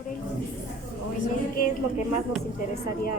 Oye, ¿qué es lo que más nos interesaría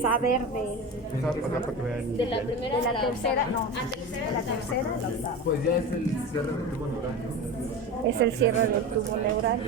saber De la primera de a la la tercera? octava. No, Ah, tercera de a la octava. tercera a la octava. Pues ya es el cierre del tubo neural, ¿no? Es el cierre del tubo neural.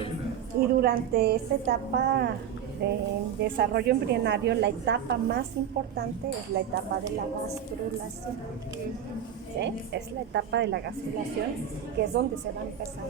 Y durante esta etapa de desarrollo embrionario, la etapa más importante es la etapa de la gastrulación. ¿Sí? Es la etapa de la gastrulación, que es donde se va a empezar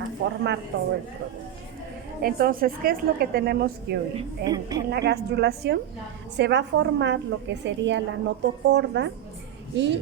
a formar todo el producto. Entonces, ¿qué es lo que tenemos que oír? En la gastrulación se va a formar lo que sería la notocorda y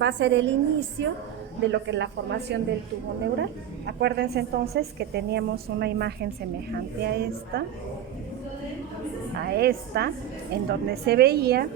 va a ser el inicio de lo que es la formación del tubo neural. Acuérdense entonces que teníamos una imagen semejante a esta, en donde se veía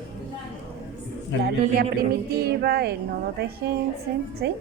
la línea primitiva, el nodo de Jensen, ¿sí?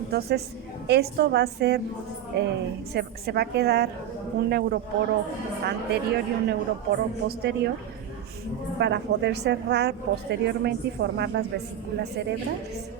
Entonces, esto va a ser, se va a quedar un neuroporo anterior y un neuroporo posterior para poder cerrar posteriormente y formar las vesículas cerebrales,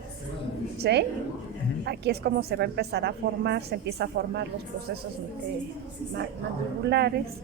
¿sí? Aquí es como se va a empezar a formar, se empieza a formar los procesos mandibulares,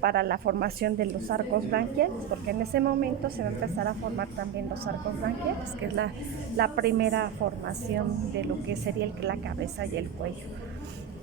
para la formación de los arcos branquiales, porque en ese momento se va a empezar a formar también los arcos branquiales, que es la primera formación de lo que sería la cabeza y el cuello.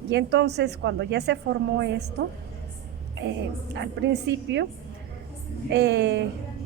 Y entonces, cuando ya se formó esto, al principio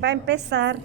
va a empezar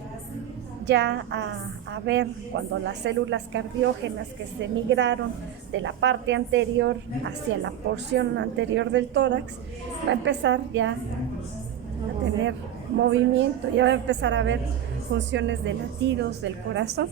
ya a ver cuando las células cardiógenas que se migraron de la parte anterior hacia la porción anterior del tórax, va a empezar ya a tener movimiento, ya va a empezar a ver funciones de latidos del corazón.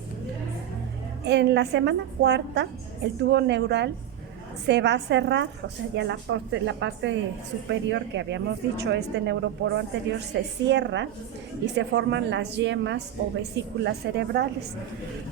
En la semana cuarta, el tubo neural se va a cerrar, o sea, ya la parte superior que habíamos dicho, este neuroporo anterior, se cierra y se forman las yemas o vesículas cerebrales,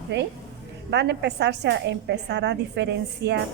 ¿sí? Van a empezar a diferenciar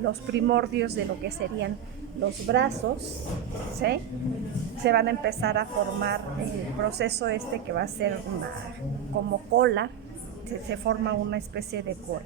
los primordios de lo que serían los brazos, ¿sí? Se van a empezar a formar el proceso que va a ser como cola, se forma una especie de cola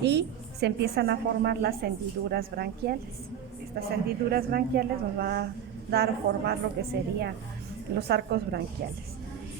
y se empiezan a formar las hendiduras branquiales. Estas hendiduras branquiales nos va a dar o formar lo que serían los arcos branquiales.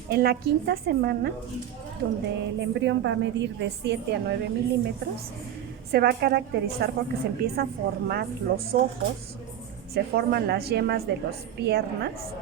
En la quinta semana, donde el embrión va a medir de 7 a 9 milímetros, se va a caracterizar porque se empieza a formar los ojos, se forman las yemas de las piernas,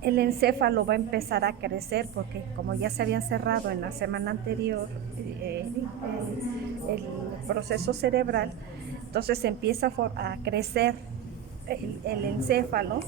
el encéfalo va a empezar a crecer porque como ya se habían cerrado en la semana anterior el proceso cerebral, entonces se empieza a crecer el encéfalo.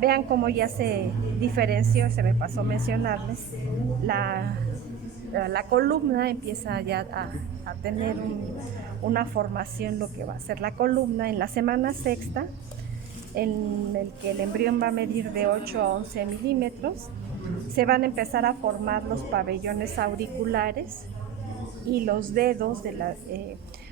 Vean cómo ya se diferenció, se me pasó mencionarles, la columna empieza ya a tener una formación, lo que va a ser la columna en la semana sexta, en el que el embrión va a medir de 8 a 11 milímetros, se van a empezar a formar los pabellones auriculares y los dedos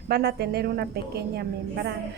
van a tener una pequeña membrana.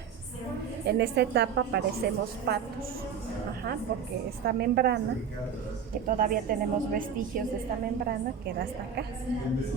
En esta etapa parecemos patos, porque esta membrana, que todavía tenemos vestigios de esta membrana, queda hasta acá.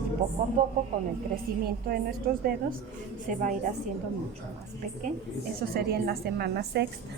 Y poco a poco, con el crecimiento de nuestros dedos, se va a ir haciendo mucho más pequeño. Eso sería en la semana sexta.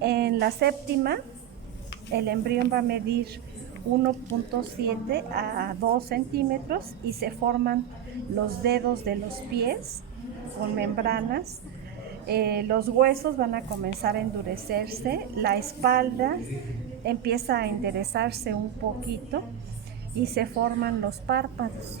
En la séptima, el embrión va a medir 1.7 a 2 centímetros y se forman los dedos de los pies con membranas. Los huesos van a comenzar a endurecerse, la espalda empieza a enderezarse un poquito y se forman los párpados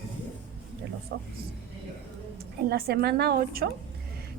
de los ojos. En la semana 8,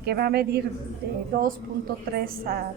que va a medir de 2.3 a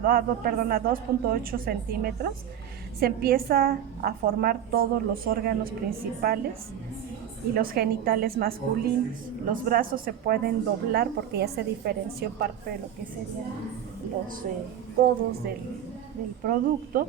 2.8 centímetros, se empieza a formar todos los órganos principales y los genitales masculinos. Los brazos se pueden doblar porque ya se diferenció parte de lo que serían los codos del producto,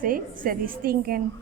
¿sí? Se distinguen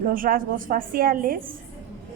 los rasgos faciales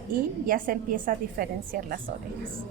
y ya se empieza a diferenciar las orejas.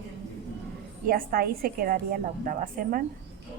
Y hasta ahí se quedaría la octava semana.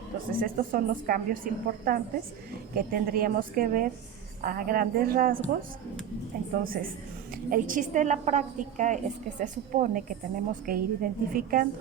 Entonces, estos son los cambios importantes que tendríamos que ver a grandes rasgos. Entonces, El chiste de la práctica es que se supone que tenemos que ir identificando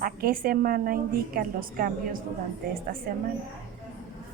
a qué semana indican los cambios durante esta semana,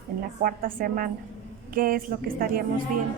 en la cuarta semana, qué es lo que estaríamos viendo.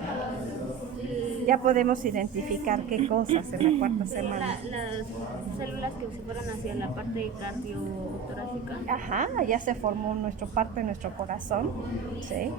Ya podemos identificar qué cosas en la cuarta semana. Las células que se fueron hacia la parte cardiotorácica. Ajá, ya se formó parte de nuestro corazón, ¿sí?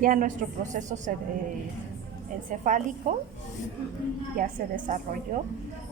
Ya nuestro proceso encefálico ya se desarrolló.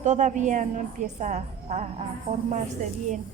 Todavía no empieza a formarse bien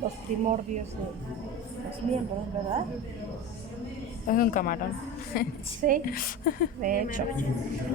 los primordios de los miembros, ¿verdad? Es un camarón. Sí, de hecho.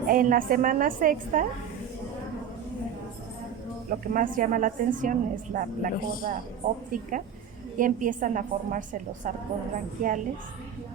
En la semana sexta, lo que más llama la atención es la coda óptica y empiezan a formarse los arcos branquiales.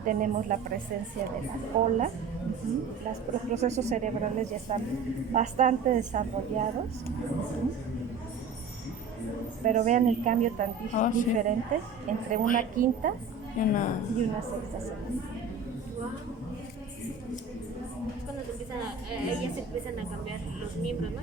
Tenemos la presencia de la cola. Los procesos cerebrales ya están bastante desarrollados. Pero vean el cambio tan diferente entre una quinta y una sexta semana. Cuando ellas se empiezan a cambiar los miembros, ¿no?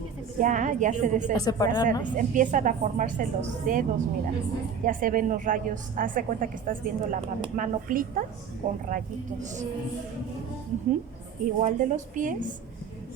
Empiezan a formarse los dedos, mira. Ya se ven los rayos. Haz de cuenta que estás viendo la manoplita con rayitos. Igual de los pies.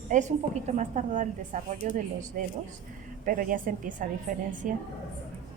Es un poquito más tardado el desarrollo de los dedos, pero ya se empieza a diferenciar.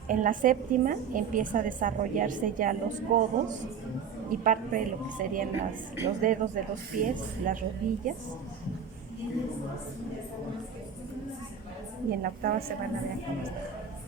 En la séptima empieza a desarrollarse ya los codos y parte de lo que serían los dedos de los pies, las rodillas. Y en la octava semana vean cómo está.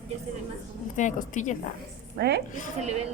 Ya se ve más. Tiene costillas. Se le ven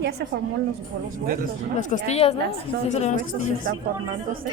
Ya se formó los huesos, ¿no? Las costillas, ¿no? Todos los huesos están formándose.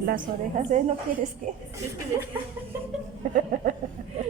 Las orejas, ¿no quieres qué?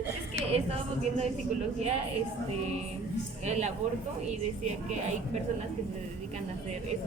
Es que estábamos viendo en psicología el aborto y decía que hay personas que se dedican a hacer eso.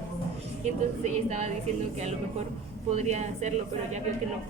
Y entonces ella estaba diciendo que a lo mejor podría hacerlo, pero ya vio que no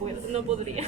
podría.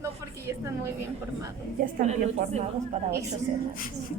No, porque ya están muy bien formados. Ya están bien formados para 8 semanas.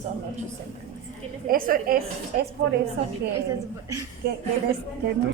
Son 8 semanas. Eso es por eso que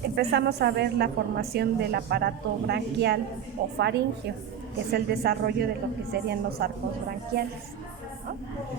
empezamos a ver la formación del aparato branquial o faringeo, que es el desarrollo de lo que serían los arcos branquiales, ¿no?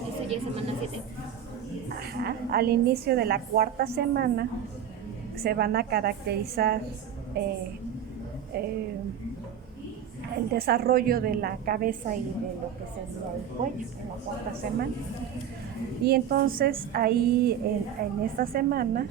Eso ya es semana 7. Ajá. Al inicio de la cuarta semana se van a caracterizar el desarrollo de la cabeza y de lo que sería el cuello en la cuarta semana. Y entonces ahí en esta semana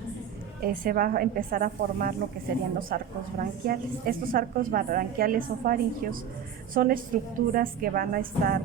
se va a empezar a formar lo que serían los arcos branquiales. Estos arcos branquiales o faringios son estructuras que van a estar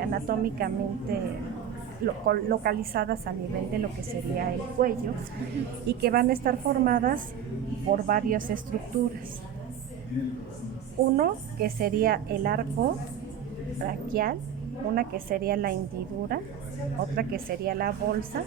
anatómicamente localizadas a nivel de lo que sería el cuello y que van a estar formadas por varias estructuras. Uno que sería el arco branquial, una que sería la hendidura, otra que sería la bolsa,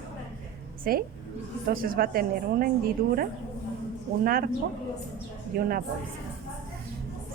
¿sí? Entonces va a tener una hendidura, un arco y una bolsa.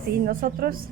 Si nosotros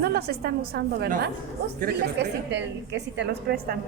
no los están usando, ¿verdad? Pues diles que si te los prestan.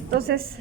Entonces,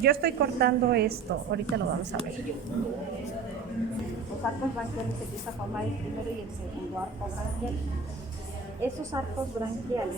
yo estoy cortando esto, ahorita lo vamos a ver. Los arcos branquiales se empieza a formar el primero y el segundo arco branquial. Esos arcos branquiales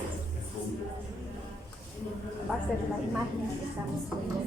va a ser la imagen que estamos viendo.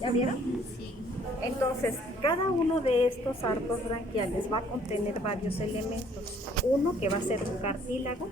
¿Ya vieron? Sí. Entonces, cada uno de estos arcos branquiales va a contener varios elementos. Uno que va a ser un cartílago,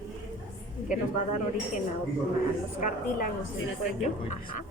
que nos va a dar origen a los cartílagos del cuello. Ajá.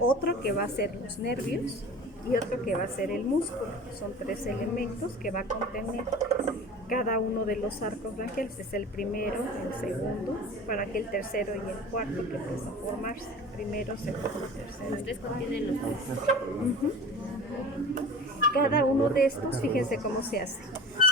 Otro que va a ser los nervios y otro que va a ser el músculo. Son 3 elementos que va a contener cada uno de los arcos branquiales. Es el primero, el segundo, para que el tercero y el cuarto que empieza a formarse. Primero, segundo, tercero. Los 3 contienen los 3. Cada uno de estos, fíjense cómo se hace.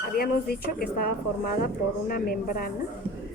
Habíamos dicho que estaba formada por una membrana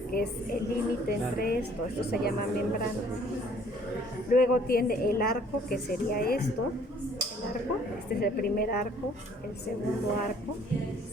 que es el límite entre esto se llama membrana. Luego tiene el arco, que sería esto, el arco, este es el primer arco, el segundo arco,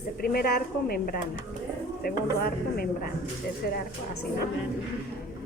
el primer arco, membrana, segundo arco, membrana, tercer arco, así, ¿no?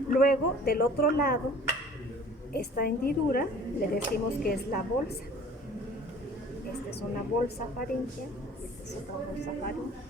Luego, del otro lado, esta hendidura, le decimos que es la bolsa. Esta es una bolsa faríngea, esta es otra bolsa faríngea.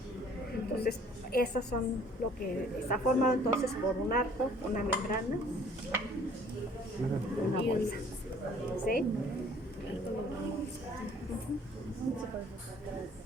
Entonces, esas son lo que está formado entonces por un arco, una membrana, una bolsa. ¿Sí?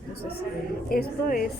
Entonces, esto es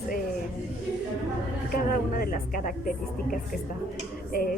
cada una de las características que están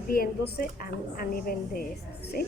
viéndose a nivel de esto, ¿sí?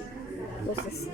Entonces,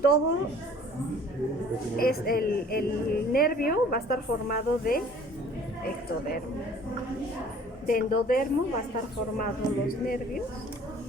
todo es el nervio va a estar formado de ectodermo. De endodermo va a estar formado los nervios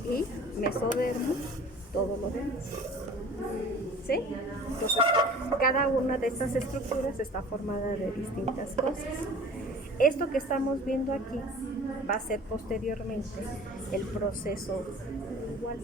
y mesodermo todo lo demás. ¿Sí? Entonces, cada una de estas estructuras está formada de distintas cosas. Esto que estamos viendo aquí va a ser posteriormente el proceso igual.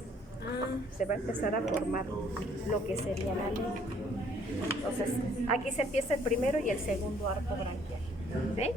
Se va a empezar a formar lo que sería la lengua. Entonces, aquí se empieza el primero y el segundo arco branquial. ¿Sí?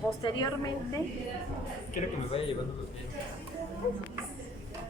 Posteriormente. Quiero que me vaya llevando los pies.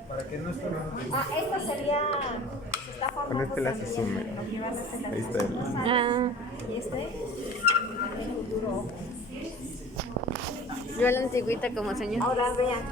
Para que no esté. Esta sería. Se está formando. Con este la se también sume. lo que van a ser las Ahí está el. Y este. El futuro. Yo a la antigüita como señor. Ahora vean,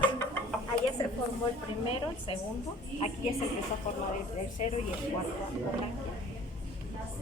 allá se formó el primero, el segundo, aquí ya se empezó a formar el tercero y el cuarto arco branquial.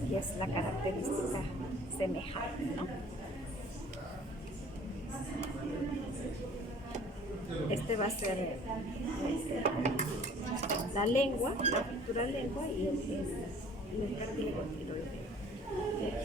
Y es la característica semejante, ¿no? Este va a ser la lengua, la futura lengua y el cartílago tiroideo.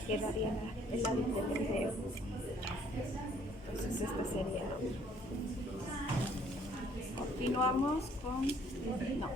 Quedaría el lado del video. Entonces esta sería. Continuamos con. No.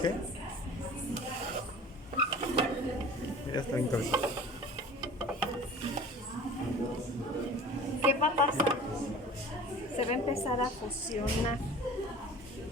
¿Qué? Mira, está bien cabeza. ¿Qué va a pasar? Se va a empezar a fusionar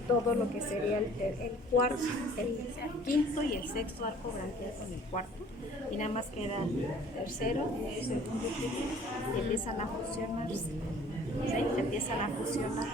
todo lo que sería el cuarto, el quinto y el sexto arco branquial con el cuarto, y nada más queda el tercero, el segundo y primero, y empiezan a fusionarse. ¿Sí? Se empiezan a fusionar.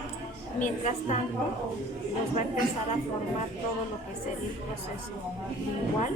Mientras tanto, nos va a empezar a formar todo lo que sería el proceso lingual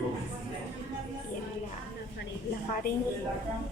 y la faringe,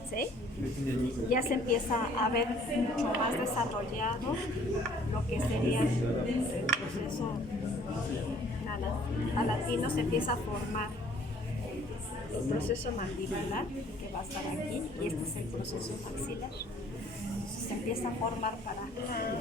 ¿sí? Ya se empieza a ver mucho más desarrollado lo que sería el proceso palatino, se empieza a formar el proceso mandibular, que va a estar aquí, y este es el proceso maxilar. Se empieza a formar para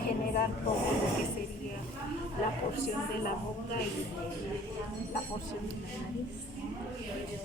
generar todo lo que sería la porción de la boca y la porción de la nariz.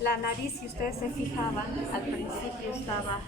La nariz, si ustedes se fijaban, al principio estaba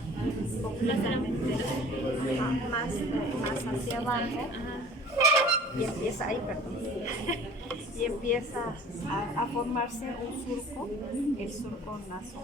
completamente más hacia abajo y empieza, y empieza a formarse un surco, el surco naso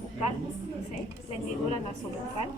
bucal, ¿sí? La hendidura nasobucal.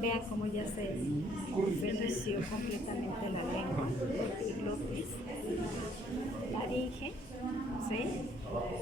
Vean cómo ya se diferenció completamente la lengua, el glotis, laringe, ¿sí?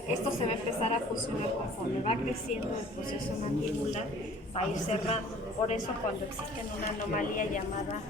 Esto se va a empezar a fusionar conforme va creciendo el proceso mandibular, va a ir cerrando. Por eso cuando existe una anomalía llamada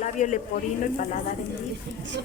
labio leporino y paladar hendido, ¿sí?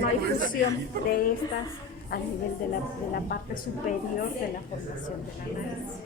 No hay fusión de estas a nivel de la parte superior de la formación de la nariz.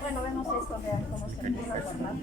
Bueno, vemos esto, vean cómo se empieza a formar.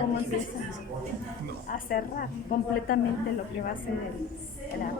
Cómo empieza a cerrar completamente lo que va a ser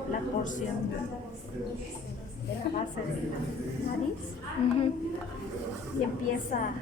la porción de la base de la nariz. Y empieza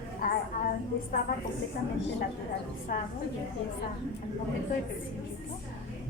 estaba completamente lateralizado y empieza al momento de crecimiento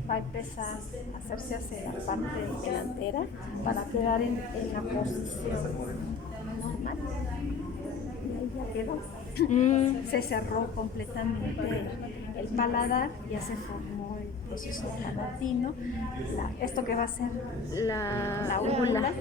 va a empezar a hacerse hacia la parte delantera para quedar en la posición normal. Y ahí ya quedó. Se cerró completamente el paladar, ya se formó el proceso palatino. Esto que va a ser la úvula.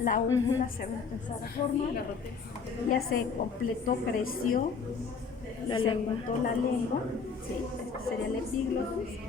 La úvula se va a empezar a formar. Ya se completó, creció. Se juntó la lengua, ¿sí? Este sería el epíglotis.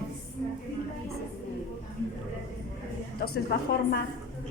Entonces va a formar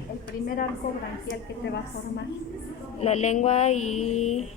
el primer arco branquial que te va a formar. La lengua y...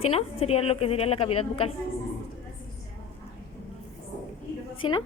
¿Sí, no? Sería lo que sería la cavidad bucal. ¿Sí, no?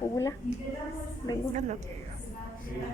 Úvula. Regúlalo.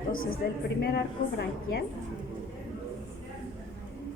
Entonces, del primer arco branquial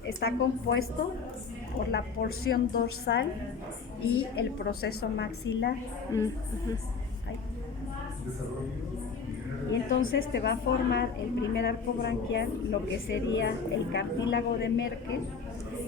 está compuesto por la porción dorsal y el proceso maxilar. Ahí. Y entonces te va a formar el primer arco branquial, lo que sería el cartílago de Merkel,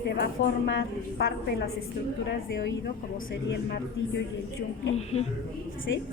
te va a formar parte de las estructuras de oído, como sería el martillo y el yunque, ¿sí?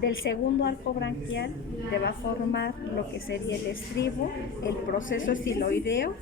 Del segundo arco branquial te va a formar lo que sería el estribo, el proceso estiloideo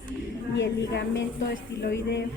y el ligamento estiloideo,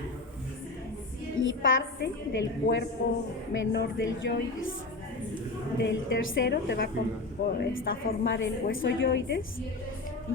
y parte del cuerpo menor del yoides. Del tercero te va a formar el hueso yoides,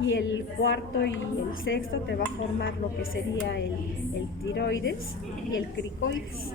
y el cuarto y el sexto te va a formar lo que sería el tiroides y el cricoides.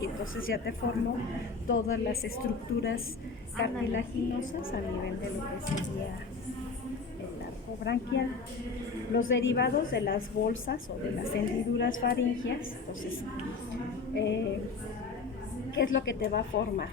Y entonces ya te formó todas las estructuras cartilaginosas a nivel de lo que sería el arco branquial. Los derivados de las bolsas o de las hendiduras faringias, entonces, ¿qué es lo que te va a formar?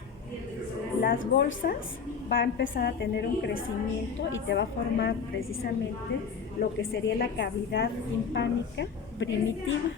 Las bolsas va a empezar a tener un crecimiento y te va a formar precisamente lo que sería la cavidad timpánica primitiva,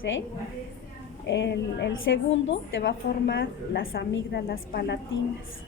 ¿sí? El segundo te va a formar las amígdalas palatinas.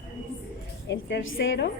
El tercero,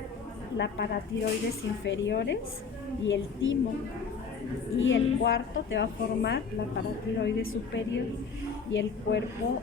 la paratiroides inferiores y el timo. Y el cuarto te va a formar la paratiroides superior y el cuerpo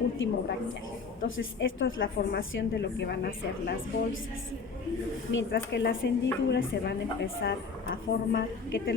último branquial. Entonces, esto es la formación de lo que van a ser las bolsas. Mientras que las hendiduras se van a empezar a formar. ¿Qué te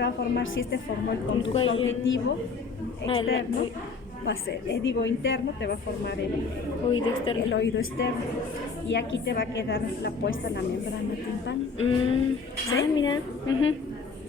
va a formar? Si formó el conducto auditivo externo, va a ser, interno, te va a formar el oído externo. Y aquí te va a quedar puesta la membrana timpánica. ¿Sí? Mira.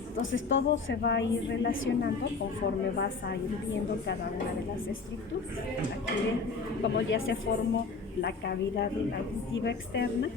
Entonces todo se va a ir relacionando conforme vas a ir viendo cada una de las estructuras. Aquí ven como ya se formó la cavidad auditiva externa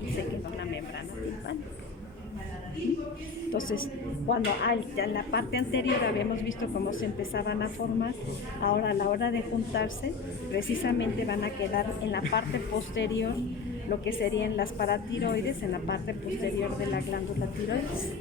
y se quedó la membrana timpánica. Entonces, cuando en la parte anterior habíamos visto cómo se empezaban a formar, ahora a la hora de juntarse, precisamente van a quedar en la parte posterior lo que serían las paratiroides, en la parte posterior de la glándula tiroides.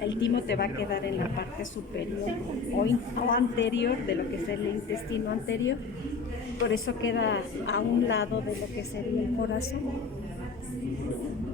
El timo te va a quedar en la parte superior o anterior de lo que es el intestino anterior, por eso queda a un lado de lo que sería el corazón,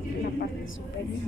en la parte superior.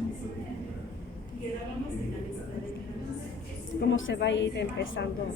Cómo se va a ir empezando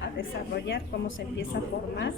a desarrollar, cómo se empieza a formar.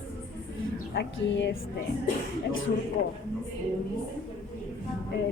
Aquí el surco,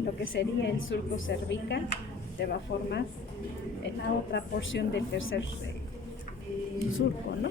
lo que sería el surco cervical, te va a formar en la otra porción del tercer surco, ¿no?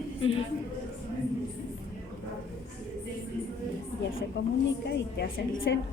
Ya se comunica y te hace el seno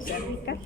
cervical.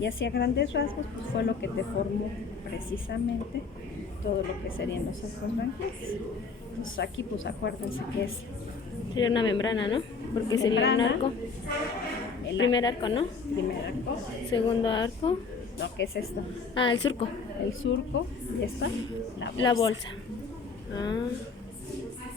Y hacia grandes rasgos, pues fue lo que te formó precisamente todo lo que serían los arcos branquiales. Entonces aquí, pues acuérdense que sería una membrana, ¿no? Porque sería un arco. Primer arco, ¿no? Primer arco. Segundo arco. No, ¿qué es esto? El surco. El surco, y esta, la bolsa.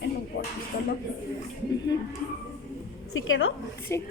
En un cortito loco. ¿Sí quedó? Sí.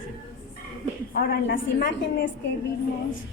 Ahora, en las imágenes que vimos,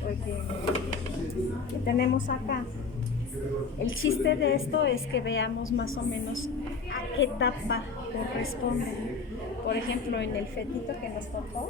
que tenemos acá, el chiste de esto es que veamos más o menos a qué etapa corresponde. Por ejemplo, en el fetito que nos tocó,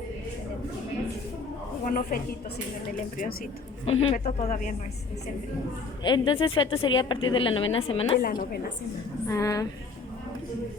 no fetito, sino en el embrioncito, porque feto todavía no es embrión. Entonces, feto sería a partir de la 9ª semana. De la 9ª semana.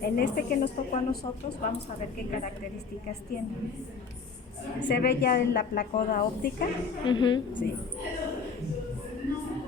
En este que nos tocó a nosotros, vamos a ver qué características tiene. Se ve ya en la placoda óptica, Ujú. sí.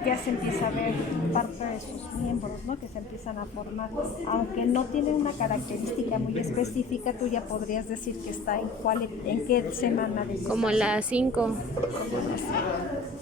Ya se empieza a ver parte de sus miembros, ¿no? Que se empiezan a formar. Aunque no tiene una característica muy específica, tú ya podrías decir que está en qué semana de Como las 5,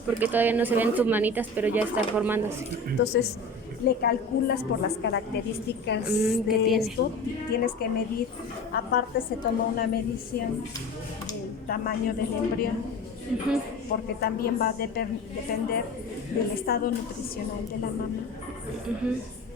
porque todavía no se ven sus manitas, pero ya está formándose. Entonces, le calculas por las características que de tiene. esto, tienes que medir. Aparte, se tomó una medición del tamaño del embrión, porque también va a depender del estado nutricional de la mamá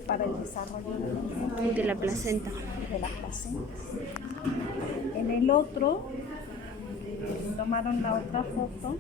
para el desarrollo del embrión. De la placenta. De la placenta. En el otro, tomaron la otra foto.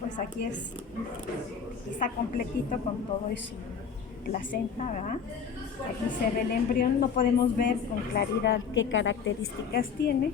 Pues aquí está completito con todo y su placenta, ¿verdad? Aquí se ve el embrión, no podemos ver con claridad qué características tiene,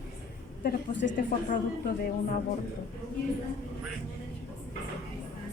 pero pues este fue producto de un aborto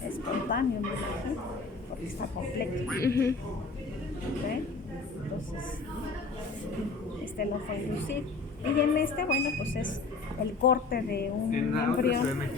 espontáneo, me imagino, porque está completo. ¿Ok? Entonces, este lo fue inducido. Y en este, bueno, pues es el corte de un En la otra se ve embrión. mejor.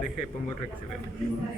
Deje, pongo otra que se ve mejor.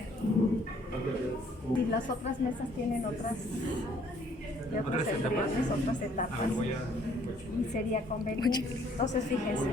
Y las otras mesas tienen otras Otras embriones, otras A etapas. ver, voy a... Y sería conveniente. Entonces, fíjense,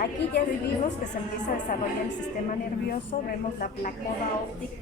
aquí ya vimos que se empieza a desarrollar el sistema nervioso, vemos la placoda óptica.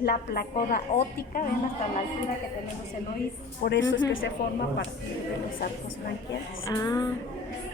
La placoda óptica, ven hasta la altura que tenemos el oído. Por eso es que se forma a partir de los arcos branquiales. Ah,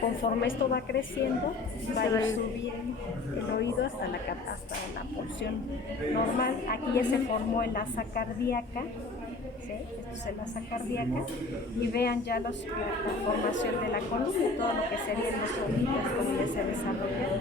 Conforme esto va creciendo, va a ir subiendo el oído hasta la porción normal. Aquí ya se formó el asa cardíaca, ¿sí? Esto es el asa cardíaca. Y vean ya la formación de la columna, todo lo que serían los oídos, como ya se desarrolló.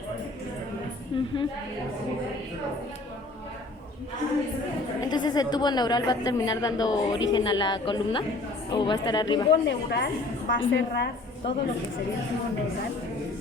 entonces el tubo neural va a terminar dando origen a la columna o va a estar El arriba. tubo neural va a cerrar todo lo que sería el tubo neural.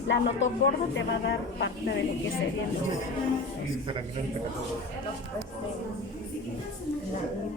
La notocorda te va a dar parte de lo que serían los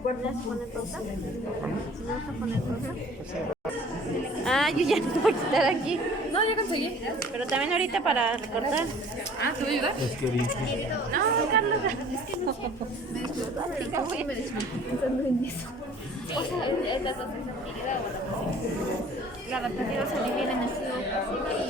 cuerdas. ¿Se pone tonta? ¿No se pone tonta? Ah, yo ya no voy a estar aquí. No, ya conseguí. Pero también ahorita para recortar. Ah, ¿te voy a ayudar? No, Carlos, es que no. Me pensando en eso. O sea, es la dosis adquirida o la posible. La adaptativa se divide en estudio pasivo y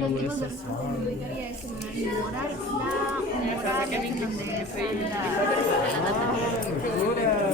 los tipos de mayoría es el moral, la moral es en donde está la